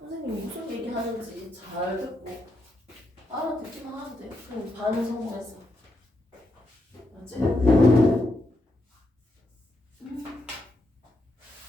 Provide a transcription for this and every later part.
선생님이 무슨 얘기 하는지 잘 듣고 알아듣기만 하면 돼. 그럼 반은 성공했어. 맞지?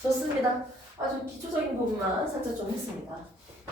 좋습니다. 아주 기초적인 부분만 살짝 좀 했습니다.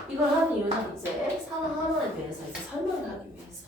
이걸 하는 이유는 이제 산화환원에 대해서 이제 설명을 하기 위해서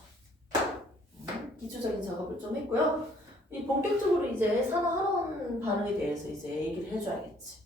기초적인 작업을 좀 했고요. 이 본격적으로 이제 산화환원 반응에 대해서 이제 얘기를 해줘야겠지.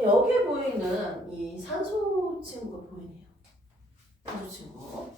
여기에 보이는 이 산소 친구가 보이네요. 산소 친구.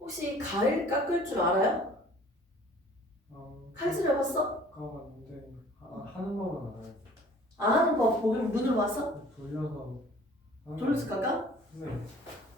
혹시 가일 깎을 줄 알아요? 칼질 해봤어? 가봤는데 하는 법은 알아요. 아는 법 보기면 눈으로 봤어? 돌려서 돌려서 깎아? 네.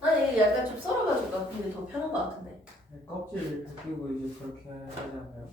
아니 약간 좀 썰어가지고 깎는 게 더 편한 것 같은데. 껍질을 벗기고 이제 그렇게 하지 않아요?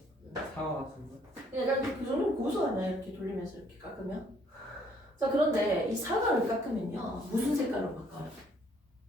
사과 같은 거? 약간 그 정도는 고소 아니야? 이렇게 돌리면서 이렇게 깎으면? 자 그런데 이 사과를 깎으면요 무슨 색깔로 바꿔요?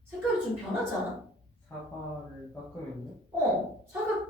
색깔이 좀 변하지 않아? 사과를 깎으면요? 사과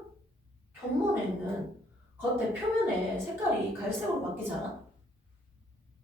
곁면에 있는 겉에 표면에 색깔이 갈색으로 바뀌잖아?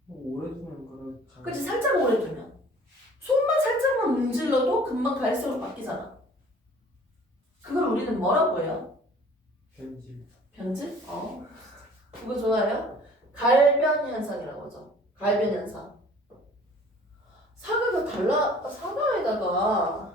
오래 두면 그렇지 않아요? 그치? 살짝 오래 두면 손만 살짝만 문질러도 금방 갈색으로 바뀌잖아. 그걸 우리는 뭐라고 해요? 변질. 변질? 그거 좋아해요? 갈변 현상이라고 하죠. 갈변 현상. 사과에다가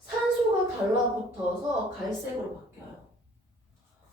산소가 달라붙어서 갈색으로 바뀌어요.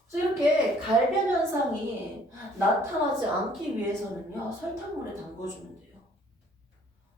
그래서 이렇게 갈변 현상이 나타나지 않기 위해서는요, 설탕물에 담궈주면 돼요.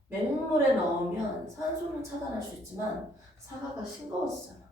맹물에 넣으면 산소는 차단할 수 있지만 사과가 싱거워지잖아.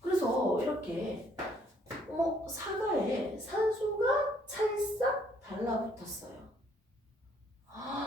그래서 이렇게 사과에 산소가 찰싹 달라붙었어요.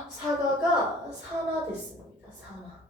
사과가 산화됐습니다. 산화.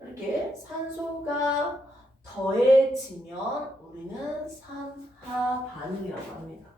이렇게 산소가 더해지면 우리는 산화 반응이라고 합니다.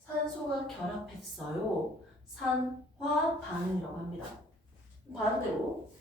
산소가 결합했어요. 산화 반응이라고 합니다. 반대로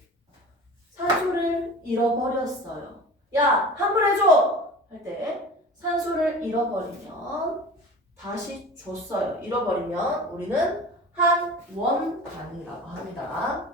산소를 잃어버렸어요. 야, 환불해줘! 할 때 산소를 잃어버리면 다시 줬어요. 잃어버리면 우리는 한원 반응이라고 합니다.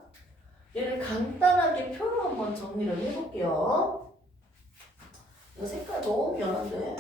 얘를 간단하게 표로 한번 정리를 해볼게요. 이 색깔 너무 미안한데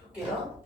줄게요.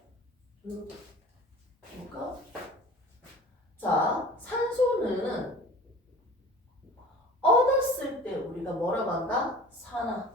볼까? 자, 산소는 얻었을 때 우리가 뭐라고 한다? 산화.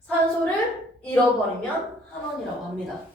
산소를 잃어버리면 한원이라고 합니다.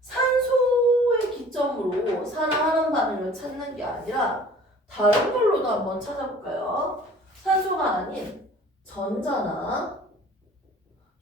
산소의 기점으로 산화하는 반응을 찾는 게 아니라 다른 걸로도 한번 찾아볼까요? 산소가 아닌 전자나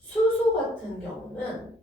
수소 같은 경우는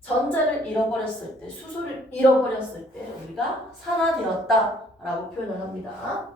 전자를 잃어버렸을 때, 수소를 잃어버렸을 때 우리가 산화되었다라고 표현을 합니다.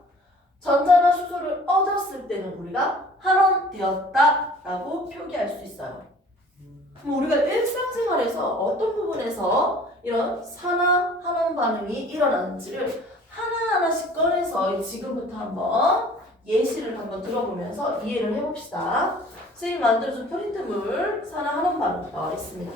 전자나 수소를 얻었을 때는 우리가 한원되었다라고 표기할 수 있어요. 그럼 우리가 일상생활에서 어떤 부분에서 이런 산화, 한원 반응이 일어나는지를 하나하나씩 꺼내서 지금부터 한번 예시를 한번 들어보면서 이해를 해봅시다. 선생님이 만들어준 프린트물 산화, 한원 반응 나와 있습니다.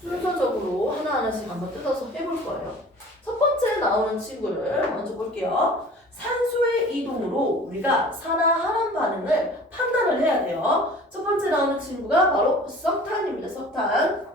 순서적으로 하나하나씩 한번 뜯어서 해볼 거예요. 첫 번째 나오는 친구를 먼저 볼게요. 산소의 이동으로 우리가 산화, 한원 반응을 판단을 해야 돼요. 첫 번째 나오는 친구가 바로 석탄입니다. 석탄.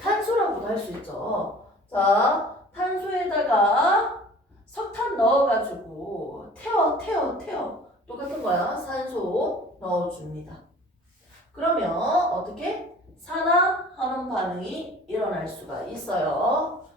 탄소라고도 할 수 있죠. 자, 탄소에다가 석탄 넣어가지고 태워. 똑같은 거야. 산소 넣어줍니다. 그러면 어떻게? 산화, 한원 반응이 일어날 수가 있어요.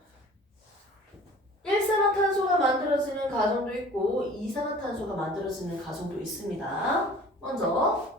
일산화탄소가 만들어지는 가정도 있고 이산화탄소가 만들어지는 가정도 있습니다. 먼저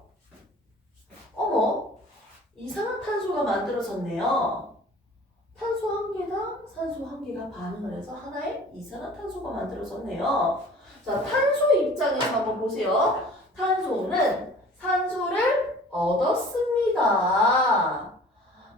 이산화탄소가 만들어졌네요. 탄소 한 개당 산소 한 개가 반응을 해서 하나의 이산화탄소가 만들어졌네요. 자, 탄소 입장에서 한번 보세요. 탄소는 산소를 얻었습니다.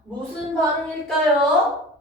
무슨 반응일까요?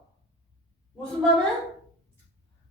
무슨 반응?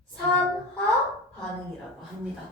산화 반응이라고 합니다.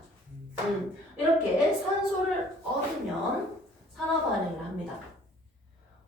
이렇게 산소를 얻으면 산화 반응을 합니다.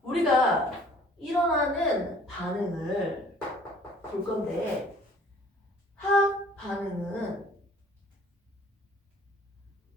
우리가 일어나는 반응을 볼 건데 화학 반응은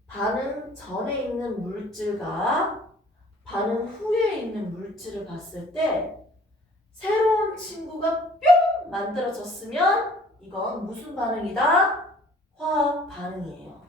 반응 전에 있는 물질과 반응 후에 있는 물질을 봤을 때 새로운 친구가 뿅 만들어졌으면 이건 무슨 반응이다? 화학 반응이에요.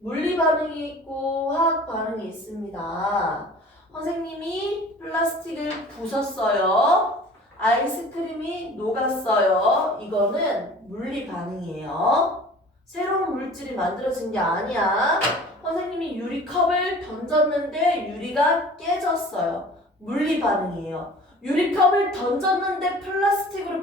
물리 반응이 있고 화학 반응이 있습니다. 선생님이 플라스틱을 부쉈어요. 아이스크림이 녹았어요. 이거는 물리 반응이에요. 새로운 물질이 만들어진 게 아니야. 선생님이 유리컵을 던졌는데 유리가 깨졌어요. 물리 반응이에요. 유리컵을 던졌는데 플라스틱으로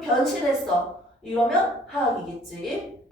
변신했어. 이러면 화학이겠지.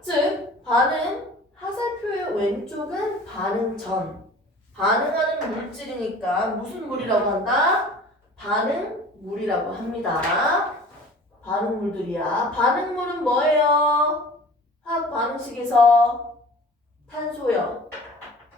즉 반응 화살표의 왼쪽은 반응 전. 반응하는 물질이니까 무슨 물이라고 한다? 반응물이라고 합니다. 반응물들이야. 반응물은 뭐예요? 화학 반응식에서 탄소요,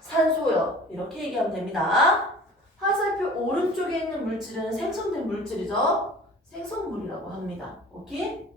산소요 이렇게 얘기하면 됩니다. 화살표 오른쪽에 있는 물질은 생성된 물질이죠. 생성물이라고 합니다. 오케이?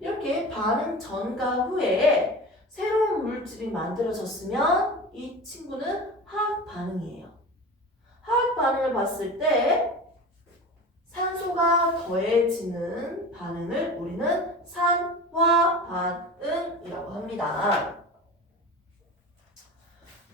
이렇게 반응 전과 후에 새로운 물질이 만들어졌으면 이 친구는 화학 반응이에요. 화학 반응을 봤을 때 산소가 더해지는 반응을 우리는 산화 반응이라고 합니다.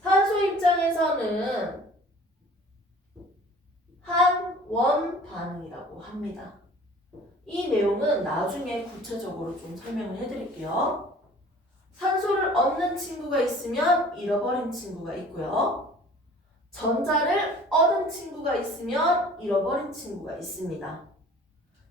산소 입장에서는 한원 반응이라고 합니다. 이 내용은 나중에 구체적으로 좀 설명을 해드릴게요. 산소를 얻는 친구가 있으면 잃어버린 친구가 있고요. 전자를 얻은 친구가 있으면 잃어버린 친구가 있습니다.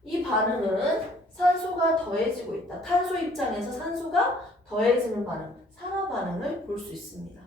이 반응은 산소가 더해지고 있다. 탄소 입장에서 산소가 더해지는 반응, 산화 반응을 볼 수 있습니다.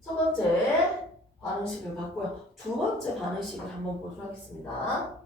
첫 번째 반응식을 봤고요. 두 번째 반응식을 한번 보도록 하겠습니다.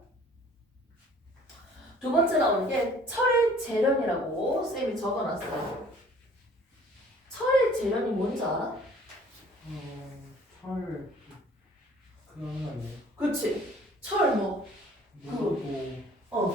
두 번째 나오는 게 철의 재련이라고 쌤이 적어놨어요. 철의 재련이 뭔지 알아? 철 그런 거 아니에요? 그치? 철 뭐? 누르고 어.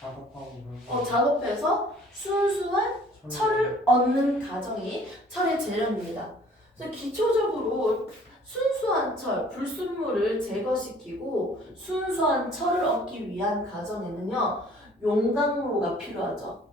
작업하고 그런 거. 작업해서 순수한 철을 얻는 과정이 철의 재련입니다. 그래서 기초적으로 순수한 철, 불순물을 제거시키고 순수한 철을 얻기 위한 과정에는요, 용광로가 필요하죠.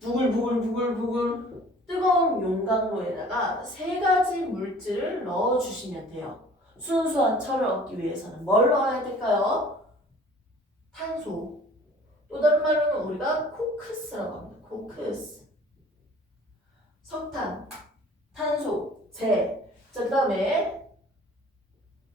부글부글 뜨거운 용광로에다가 세 가지 물질을 넣어주시면 돼요. 순수한 철을 얻기 위해서는 뭘 넣어야 될까요? 탄소. 또 다른 말로는 우리가 코크스라고 합니다. 코크스. 석탄, 탄소, 재. 자, 그 다음에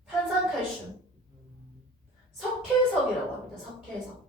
탄산칼슘. 석회석이라고 합니다. 석회석.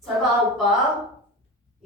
잘 봐, 오빠.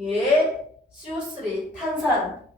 얘 CO3, 탄산,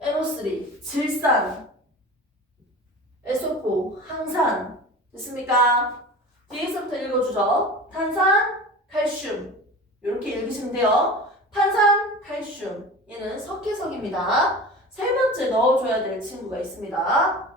NO3, 질산, SO4, 항산. 됐습니까? 뒤에서부터 읽어주죠. 탄산, 칼슘. 이렇게 읽으시면 돼요. 탄산, 칼슘. 얘는 석회석입니다. 세 번째 넣어줘야 될 친구가 있습니다.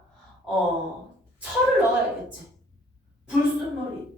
철을 넣어야겠지. 불순물이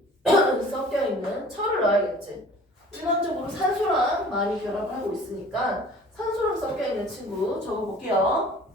섞여있는 철을 넣어야겠지. 일반적으로 산소랑 많이 결합을 하고 있으니까 산소랑 섞여있는 친구 적어볼게요.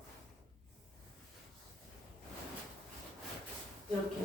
이렇게.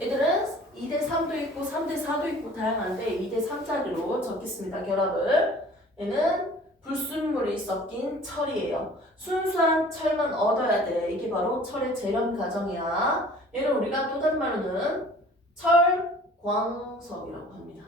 얘들은 2대3도 있고 3대4도 있고 다양한데 2대3짜리로 적겠습니다. 결합을. 얘는 불순물이 섞인 철이에요. 순수한 철만 얻어야 돼. 이게 바로 철의 재련 과정이야. 얘를 우리가 또 다른 말로는 철광석이라고 합니다.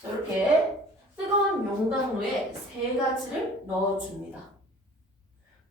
자, 이렇게 뜨거운 용광로에 세 가지를 넣어줍니다.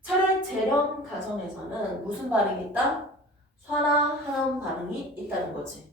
철의 재련 과정에서는 무슨 반응이 있다? 산화하는 반응이 있다는 거지.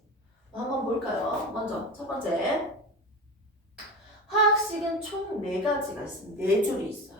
한번 볼까요? 먼저 첫 번째. 화학식은 총 4가지가 있습니다. 4줄이 있어요.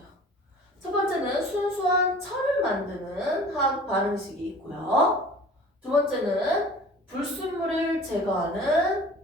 첫 번째는 순수한 철을 만드는 화학 반응식이 있고요. 두 번째는 불순물을 제거하는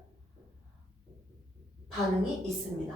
반응이 있습니다.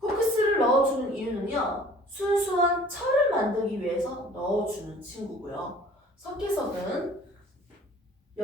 코크스를 넣어주는 이유는요. 순수한 철을 만들기 위해서 넣어주는 친구고요. 석회석은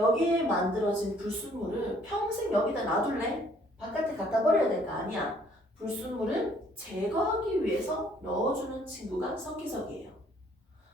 여기에 만들어진 불순물을 평생 여기다 놔둘래? 바깥에 갖다 버려야 될 거 아니야. 불순물은 제거하기 위해서 넣어주는 친구가 석기석이에요.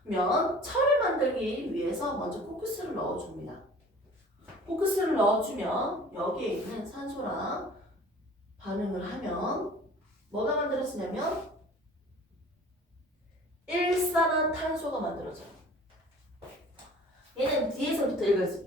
그러면 철을 만들기 위해서 먼저 포크스를 넣어줍니다. 포크스를 넣어주면 여기에 있는 산소랑 반응을 하면 뭐가 만들어지냐면 일산화탄소가 만들어져요. 얘는 뒤에서부터 읽어서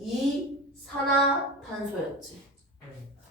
이산화탄소였지.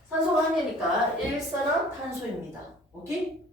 산소가 한 개니까 일산화탄소입니다. 오케이?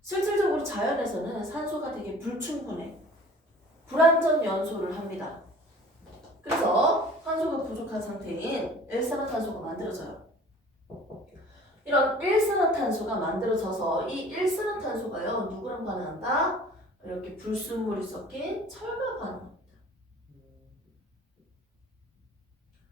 실질적으로 자연에서는 산소가 되게 불충분해. 불완전 연소를 합니다. 그래서 산소가 부족한 상태인 일산화탄소가 만들어져요. 이런 일산화탄소가 만들어져서 이 일산화탄소가요, 누구랑 반응한다? 이렇게 불순물이 섞인 철과 반응합니다.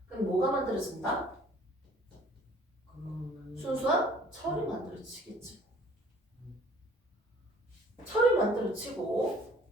그럼 뭐가 만들어진다? 순수한 철이 만들어지겠지. 철이 만들어지고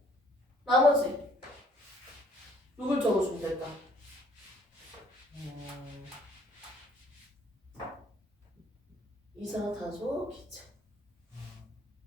나머지 누굴 적어주면 될까? 이산화탄소 기체.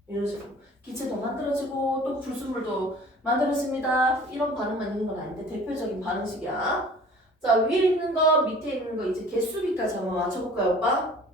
이런 식으로 기체도 만들어지고 또 불순물도 만들어집니다. 이런 반응만 있는 건 아닌데 대표적인 반응식이야. 자, 위에 있는 거 밑에 있는 거 이제 개수비까지 한번 맞춰볼까요, 오빠?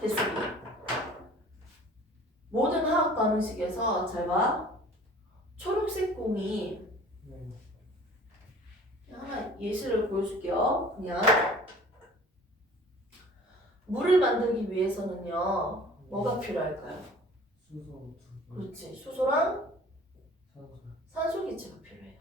개수비. 모든 화학 반응식에서 잘 봐. 초록색 공이 하나 예시를 보여줄게요. 그냥 물을 만들기 위해서는요, 뭐가 필요할까요? 수소. 그렇지, 수소랑 산소. 산소 기체가 필요해요.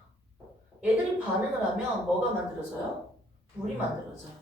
얘들이 반응을 하면 뭐가 만들어져요? 물이 만들어져요.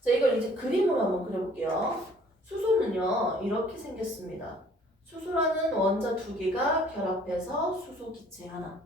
자, 이걸 이제 그림으로 한번 그려볼게요. 수소는요, 이렇게 생겼습니다. 수소라는 원자 두 개가 결합해서 수소 기체 하나.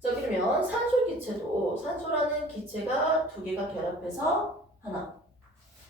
자, 그러면 산소 기체도 산소라는 기체가 두 개가 결합해서 하나.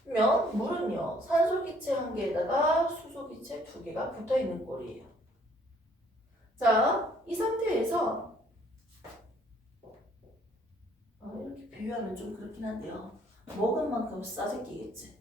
그러면 물은요, 산소 기체 한 개에다가 수소 기체 두 개가 붙어 있는 꼴이에요. 자, 이 상태에서 이렇게 비유하면 좀 그렇긴 한데요. 먹은 만큼 싸제끼겠지.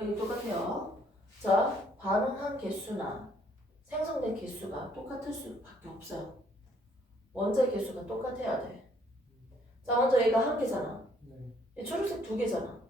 여기 똑같아요. 자, 반응한 개수나 생성된 개수가 똑같을 수밖에 없어요. 원자의 개수가 똑같아야 돼. 자, 먼저 얘가 한 개잖아. 얘 초록색 두 개잖아.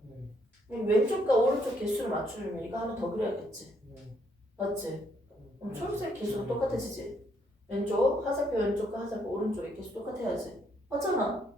왼쪽과 오른쪽 개수를 맞추려면 이거 하나 더 그려야겠지. 맞지? 그럼 초록색 개수가 똑같아지지. 왼쪽, 화살표 왼쪽과 화살표 오른쪽의 개수 똑같아야지. 맞잖아.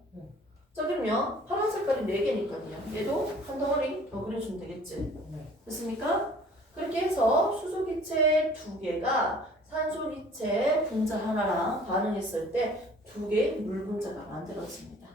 자, 그러면 파란 색깔이 4개니까요. 얘도 한 덩어리 더 그려주면 되겠지. 됐습니까? 그렇게 해서 수소기체 2개가 산소기체 분자 하나랑 반응했을 때 2개의 물 분자가 만들어집니다.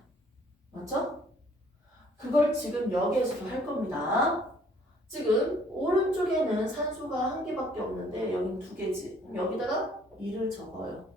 맞죠? 그걸 지금 여기에서도 할 겁니다. 지금 오른쪽에는 산소가 1개밖에 없는데 여기는 2개지. 그럼 여기다가 2를 적어요.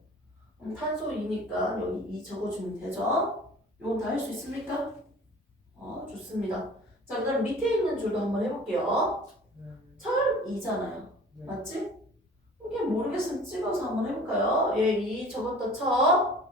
그럼 탄소 2니까 여기 2 적어주면 되죠? 이건 다 할 수 있습니까? 좋습니다. 자, 그 다음 밑에 있는 줄도 한번 해볼게요. 철 2잖아요. 맞지? 이게 모르겠으면 찍어서 한번 해볼까요? 얘 2 적었다 쳐.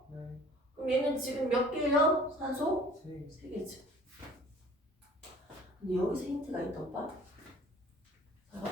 그럼 얘는 지금 몇 개예요? 산소? 3개지. 근데 여기서 힌트가 있다, 오빠. 자,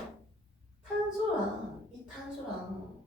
탄소랑 이 탄소랑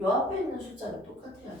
요 앞에 있는 숫자는 똑같아야 돼.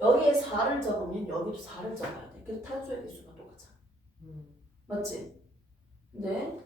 여기에 4를 적으면 여기도 4를 적어야 돼. 그래서 탄소의 개수가 똑같잖아. 맞지? 근데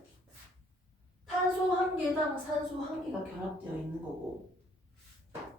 탄소 1개당 산소 1개가 결합되어 있는 거고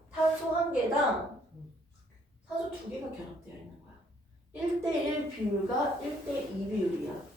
탄소 1개당 산소 2개가 결합되어 있는 거야. 1대1 비율과 1대2 비율이야.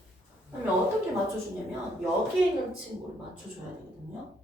그러면 어떻게 맞춰주냐면 여기에 있는 친구를 맞춰줘야 되거든요.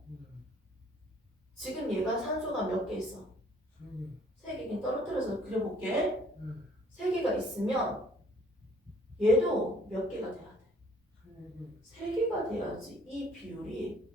지금 얘가 산소가 몇 개 있어? 3개. 떨어뜨려서 그려볼게. 3개가 있으면 얘도 몇 개가 돼야 돼? 3개가 돼야지 이 비율이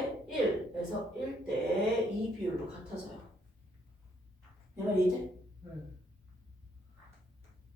1대1에서 1대2 비율로 같아져요. 내 말 이해돼?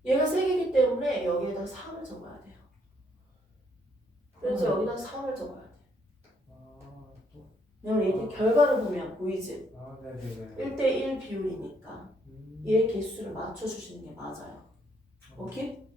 얘가 3개이기 때문에 여기에다 3을 적어야 돼요. 그래서 여기다 3을 적어야 돼. 내 말 이해돼? 결과를 보면 보이지? 1대1 비율이니까. 얘 개수를 맞춰주시는 게 맞아요. 오케이?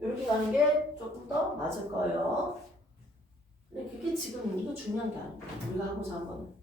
이렇게 가는 게 조금 더 맞을 거예요. 근데 그게 지금 이거 중요한 게 아니에요. 우리가 하고자 한 거는.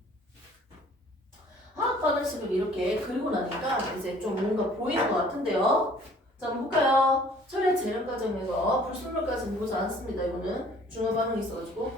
화학 반응식을 이렇게 그리고 나니까 이제 좀 뭔가 보이는 것 같은데요. 자, 한번 볼까요? 철의 재련 과정에서 불순물까지는 보지 않습니다. 이거는 중화 반응이 있어가지고.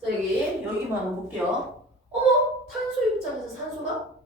자, 여기만 한번 볼게요. 어머! 탄소 입장에서 산소가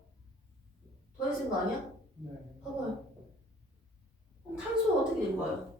더해진 거 아니야? 네. 봐봐요. 그럼 탄소 어떻게 된 거예요?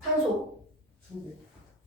탄소. 수비.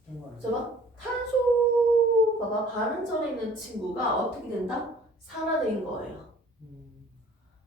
정말. 봐봐. 탄소 봐봐. 반응 전에 있는 친구가 어떻게 된다? 산화된 거예요.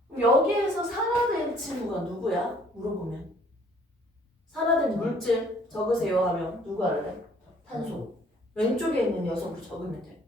그럼 여기에서 산화된 친구가 누구야? 물어보면. 산화된 물질 적으세요 하면 누구 할래? 탄소. 왼쪽에 있는 녀석으로 적으면 돼.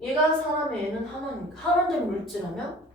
얘가 사람의 얘는 한원이니까 한원된 물질 하면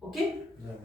오케이? 네.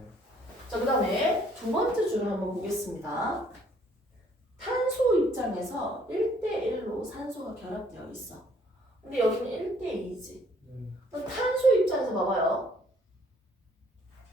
자, 그 다음에 두 번째 줄을 한번 보겠습니다. 탄소 입장에서 1대1로 산소가 결합되어 있어. 근데 여기는 1대2지. 그럼 탄소 입장에서 봐봐요.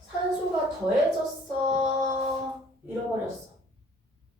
산소가 더해졌어. 잃어버렸어.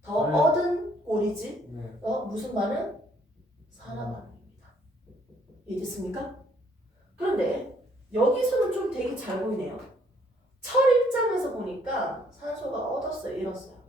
더 네. 얻은 꼴이지. 네. 무슨 반응? 산화 반응입니다. 이해됐습니까? 그런데 여기서는 좀 되게 잘 보이네요. 철 입장에서 보니까 산소가 얻었어요, 잃었어요?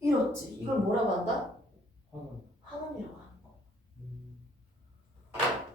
잃었지. 이걸 뭐라고 한다? 한원이라고 하는 거.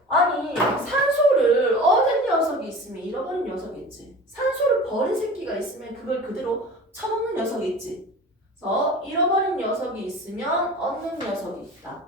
아니, 산소를 얻은 녀석이 있으면 잃어버린 녀석이 있지. 산소를 버린 새끼가 있으면 그걸 그대로 처먹는 녀석이 있지. 그래서 잃어버린 녀석이 있으면 얻는 녀석이 있다.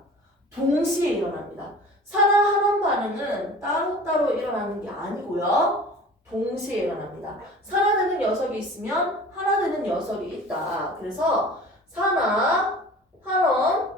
동시에 일어납니다. 산화 한원 반응은 따로따로 일어나는 게 아니고요. 동시에 일어납니다. 산화되는 녀석이 있으면 한화되는 녀석이 있다. 그래서 산화 한원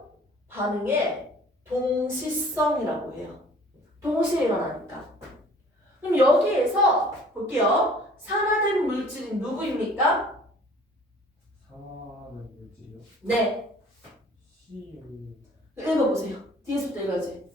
반응의 동시성이라고 해요. 동시에 일어나니까. 그럼 여기에서 볼게요. 산화된 물질이 누구입니까? 산화된 물질이요? 네. C. 읽어보세요. 뒤에서부터 읽어야지.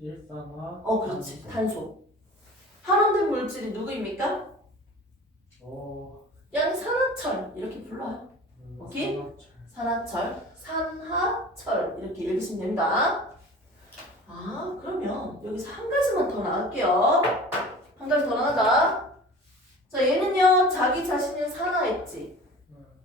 일산화. 그렇지. 탄소. 한원된 물질이 누구입니까? 그냥 산화철 이렇게 불러요. 오케이? 산화철, 산화철 이렇게 읽으시면 됩니다. 그러면 여기서 한 가지만 더 나갈게요. 한 가지 더 나가자. 자, 얘는요 자기 자신을 산화했지.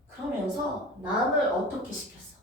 그러면서 남을 어떻게 시켰어?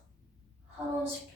한원시켰어.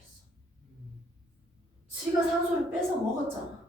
지가 산소를 뺏어 먹었잖아.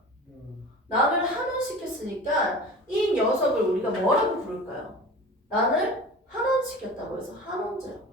남을 한원시켰으니까 이 녀석을 우리가 뭐라고 부를까요? 남을 한원시켰다고 해서 한원제라고 해요.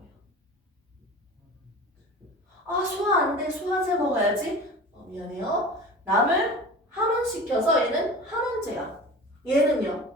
소화 안 돼. 소화제 먹어야지. 미안해요. 남을 한원시켜서 얘는 한원제야. 얘는요.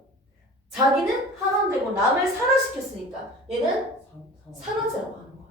자기는 한원되고 남을 산화시켰으니까 얘는 산화제라고 하는 거야.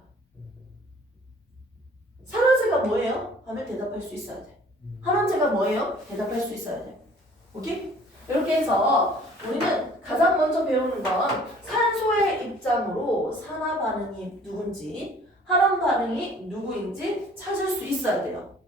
산화제가 뭐예요? 하면 대답할 수 있어야 돼. 한원제가 뭐예요? 대답할 수 있어야 돼. 오케이? 이렇게 해서 우리는 가장 먼저 배우는 건 산소의 입장으로 산화 반응이 누군지 한원 반응이 누구인지 찾을 수 있어야 돼요.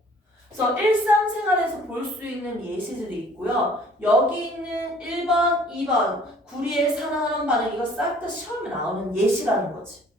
그래서 일상생활에서 볼 수 있는 예시들이 있고요. 여기 있는 1번, 2번 구리의 산화 한원 반응 이거 싹 다 시험에 나오는 예시라는 거지.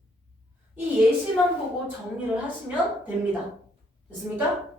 이 예시만 보고 정리를 하시면 됩니다. 됐습니까?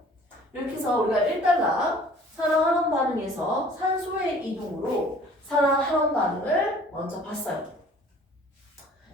이렇게 해서 우리가 1달러 산화 한원 반응에서 산소의 이동으로 산화 한원 반응을 먼저 봤어요.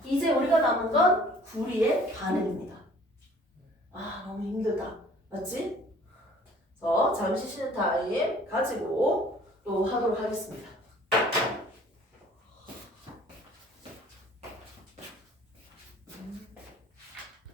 이제 우리가 남은 건 구리의 반응입니다. 너무 힘들다. 맞지? 그래서 잠시 쉬는 타임 가지고 또 하도록 하겠습니다.